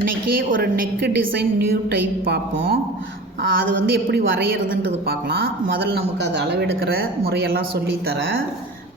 இன்றைக்கி ஒரு neck design new type பார்ப்போம். அது வந்து எப்படி வரைகிறதுன்றது பார்க்கலாம். முதல்ல நமக்கு அது அளவெடுக்கிற முறையெல்லாம் சொல்லித்தரேன்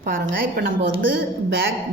பாருங்கள். இப்போ நம்ம வந்து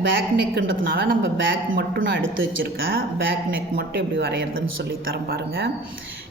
பேக் நெக்குன்றதுனால நம்ம பேக் மட்டும் நான் எடுத்து வச்சுருக்கேன். பேக் நெக் மட்டும் எப்படி வரைகிறதுன்னு சொல்லித்தரேன் பாருங்கள்.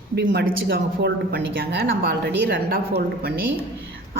இப்படி மடிச்சுக்கோங்க, ஃபோல்டு பண்ணிக்காங்க. நம்ம ஆல்ரெடி ரெண்டாக ஃபோல்டு பண்ணி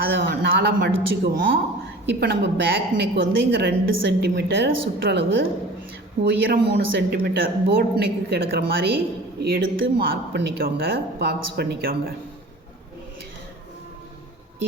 அதை 4ஆக மடிச்சுக்குவோம். இப்போ நம்ம பேக் நெக் வந்து இங்கே 2 சென்டிமீட்டர் சுற்றளவு, உயரம் 3 சென்டிமீட்டர் போட் நெக்கு எடுக்கிற மாதிரி எடுத்து மார்க் பண்ணிக்கோங்க, பாக்ஸ் பண்ணிக்கோங்க.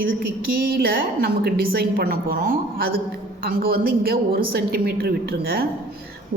இதுக்கு கீழே நமக்கு டிசைன் பண்ண போகிறோம். அதுக்கு அங்கே வந்து இங்கே 1 சென்டிமீட்டர் விட்டுருங்க.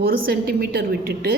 1 சென்டிமீட்டர் விட்டுட்டு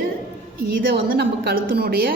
இதை வந்து நம்ம கழுத்தினுடைய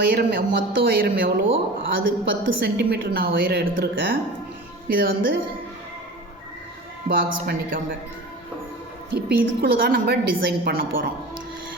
உயரம், மொத்த உயரம் எவ்வளோ அது 10 சென்டிமீட்டர் நான் உயரம் எடுத்திருக்கேன். இதை வந்து பாக்ஸ் பண்ணிக்கோங்க. இப்போ இதுக்குள்ளே தான் நம்ம டிசைன் பண்ண போகிறோம்.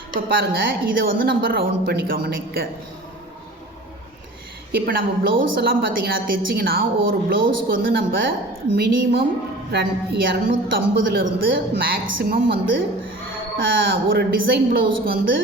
இப்போ பாருங்கள், இதை வந்து நம்ம ரவுண்ட் பண்ணிக்கோங்க நெக்கை. இப்போ நம்ம ப்ளவுஸ் எல்லாம் பார்த்திங்கன்னா தைச்சிங்கன்னா ஒரு ப்ளவுஸ்க்கு வந்து நம்ம மினிமம் 250லேருந்து மேக்ஸிமம் வந்து ஒரு டிசைன் ப்ளவுஸ்க்கு வந்து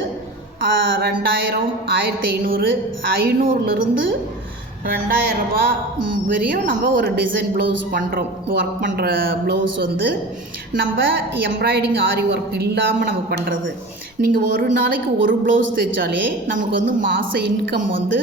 2000, 1500, 500லேருந்து 2000 ரூபா வரையும் நம்ம ஒரு டிசைன் ப்ளவுஸ் பண்ணுறோம். ஒர்க் பண்ணுற ப்ளவுஸ் வந்து நம்ம எம்ப்ராய்டிங் ஆரி ஒர்க் இல்லாமல் நம்ம பண்ணுறது. நீங்கள் ஒரு நாளைக்கு ஒரு ப்ளவுஸ் தைச்சாலே நமக்கு வந்து மாத இன்கம் வந்து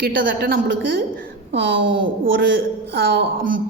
கிட்டத்தட்ட நம்மளுக்கு ஒரு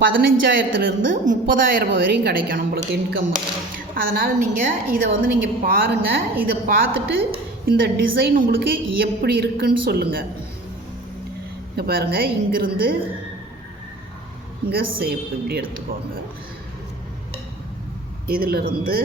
15,000லேருந்து 30,000 ரூபாய் வரையும் கிடைக்கும் நம்மளுக்கு இன்கம். அதனால் நீங்கள் இதை வந்து நீங்கள் பாருங்கள். இதை பார்த்துட்டு இந்த டிசைன் உங்களுக்கு எப்படி இருக்குன்னு சொல்லுங்கள். இங்கே பாருங்கள், இங்கிருந்து இங்கே ஷேப் இப்படி எடுத்துக்கோங்க. இதிலிருந்து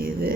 இது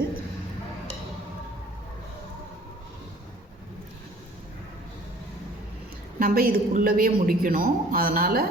நம்ம இதுக்குள்ளவே முடிக்கணும். அதனால்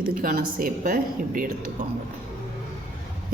இதுக்கான ஷேப்பை இப்படி எடுத்துக்கோங்க.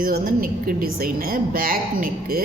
இது வந்து நெக்கு டிசைனு, பேக் நெக்கு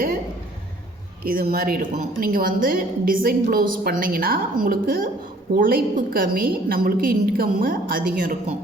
இது மாதிரி இருக்கணும். நீங்கள் வந்து டிசைன் ப்ளவுஸ் பண்ணிங்கன்னா உங்களுக்கு உழைப்பு கம்மி, நம்மளுக்கு இன்கம்மு அதிகம் இருக்கும்.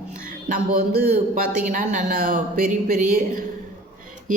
நம்ம வந்து பார்த்திங்கன்னா நல்ல பெரிய பெரிய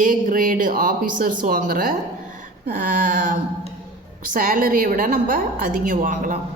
ஏ கிரேடு ஆஃபீஸர்ஸ் வாங்குகிற சேலரியை விட நம்ம அதிகம் வாங்கலாம்.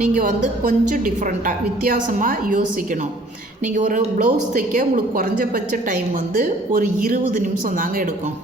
நீங்கள் வந்து கொஞ்சம் டிஃப்ரெண்ட்டாக வித்தியாசமாக யோசிக்கணும். நீங்கள் ஒரு ப்ளவுஸ் தைக்க உங்களுக்கு குறைஞ்சபட்ச டைம் வந்து ஒரு 20 நிமிஷம் தாங்க எடுக்கும்.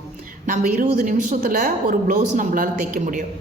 நம்ம 20 நிமிஷத்தில் ஒரு ப்ளவுஸ் நம்மளால் தைக்க முடியும்.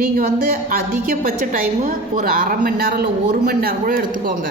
நீங்கள் வந்து அதிகபட்ச டைமு ஒரு அரை மணி நேரம் இல்லை 1 மணி நேரம் கூட எடுத்துக்கோங்க.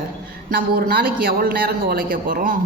நம்ம ஒரு நாளைக்கு எவ்வளோ நேரங்க உழைக்க போகிறோம்?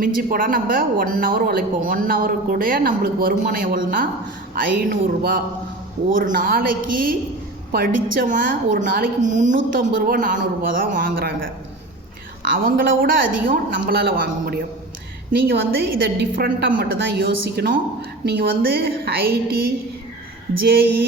மிஞ்சி போனால் நம்ம 1 ஹவர் உழைப்போம். 1 ஹவர் கூட நம்மளுக்கு வருமானம் எவ்வளோனா 500 ரூபா. ஒரு நாளைக்கு படித்தவன் ஒரு நாளைக்கு 350 ரூபா 400 ரூபா தான் வாங்குகிறாங்க. அவங்கள விட அதிகம் நம்மளால் வாங்க முடியும். நீங்கள் வந்து இதை டிஃப்ரெண்ட்டாக மட்டும்தான் யோசிக்கணும். நீங்கள் வந்து ஐடி, ஜேஇ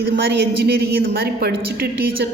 இது மாதிரி என்ஜினியரிங் இந்த மாதிரி படிச்சுட்டு டீச்சர்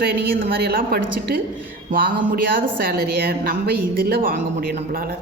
ட்ரைனிங் இந்த மாதிரியெல்லாம் படிச்சுட்டு வாங்க முடியாத சேலரியை நம்ம இதில் வாங்க முடியும் நம்மளால்.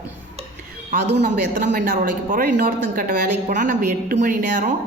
அதுவும் நம்ம எத்தனை மணி நேரம் உழைக்க போகிறோம்? இன்னொருத்தங்க கிட்ட வேலைக்கு போனால் நம்ம 8 மணி நேரம்,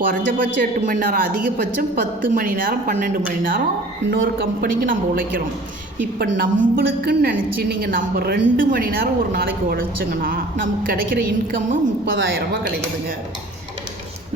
குறைஞ்சபட்சம் 8 மணி நேரம், அதிகபட்சம் 10 மணி நேரம், 12 மணி நேரம் இன்னொரு கம்பெனிக்கு நம்ம உழைக்கிறோம். இப்போ நம்மளுக்குன்னு நினச்சி நீங்கள் நம்ம 2 மணி நேரம் ஒரு நாளைக்கு உழைச்சிங்கன்னா நமக்கு கிடைக்கிற இன்கம்மு 30,000 ரூபா கிடைக்குதுங்க.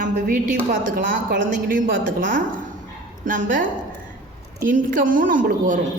நம்ம வீட்டையும் பார்த்துக்கலாம், குழந்தைங்களையும் பார்த்துக்கலாம், நம்ம இன்கம்மும் நம்மளுக்கு வரும்.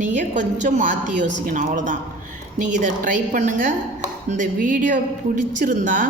நீங்கள் கொஞ்சம் மாற்றி யோசிக்கணும், அவ்வளோதான். நீங்கள் இதை ட்ரை பண்ணுங்கள். இந்த வீடியோ பிடிச்சிருந்தா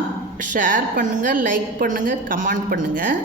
ஷேர் பண்ணுங்கள், லைக் பண்ணுங்கள், கமெண்ட் பண்ணுங்கள்.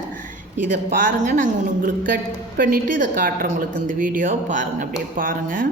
இதை பாருங்கள். நாங்கள் உங்களுக்கு கட் பண்ணிவிட்டு இதை காட்டுறோம். உங்களுக்கு இந்த வீடியோ பாருங்கள், அப்படியே பாருங்கள்.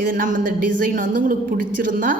இது நம்ம இந்த டிசைன் வந்து உங்களுக்கு பிடிச்சிருந்தா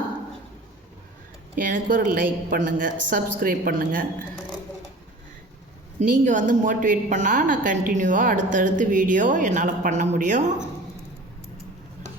எனக்கு ஒரு லைக் பண்ணுங்கள், சப்ஸ்கிரைப் பண்ணுங்கள். நீங்கள் வந்து மோட்டிவேட் பண்ணால் நான் கண்டினியூவாக அடுத்தடுத்து வீடியோ என்னால் பண்ண முடியும்.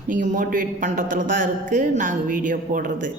நீங்கள் மோட்டிவேட் பண்ணுறதுல தான் இருக்குது நாங்கள் வீடியோ போடுறது.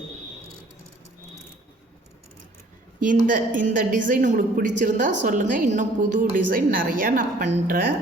இந்த டிசைன் உங்களுக்கு பிடிச்சிருந்தா சொல்லுங்கள். இன்னும் புது டிசைன் நிறையா நான் பண்ணுறேன்,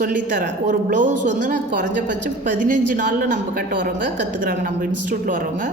சொல்லித்தரேன். ஒரு ப்ளவுஸ் வந்து நான் குறைஞ்சபட்சம் 15 நாளில் நம்ம கட்ட வரவங்க கற்றுக்குறாங்க. நம்ம இன்ஸ்டியூட்டில் வரவங்க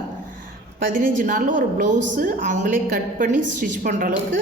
15 நாளில் ஒரு ப்ளவுஸு அவங்களே கட் பண்ணி ஸ்டிச் பண்ணுற அளவுக்கு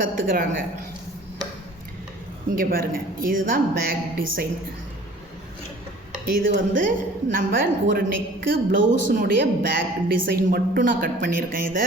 கற்றுக்குறாங்க. இங்கே பாருங்கள், இதுதான் பேக் டிசைன். இது வந்து நம்ம ஒரு நெக்கு ப்ளவுஸினுடைய பேக் டிசைன் மட்டும் நான் கட் பண்ணியிருக்கேன். இதை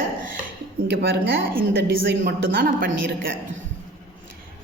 இங்கே பாருங்கள், இந்த டிசைன் மட்டும்தான் நான் பண்ணியிருக்கேன்.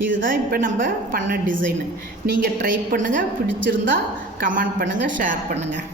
இதுதான் இப்போ நம்ம பண்ண டிசைனு. நீங்கள் ட்ரை பண்ணுங்கள், பிடிச்சிருந்தா கமெண்ட் பண்ணுங்கள், ஷேர் பண்ணுங்கள்.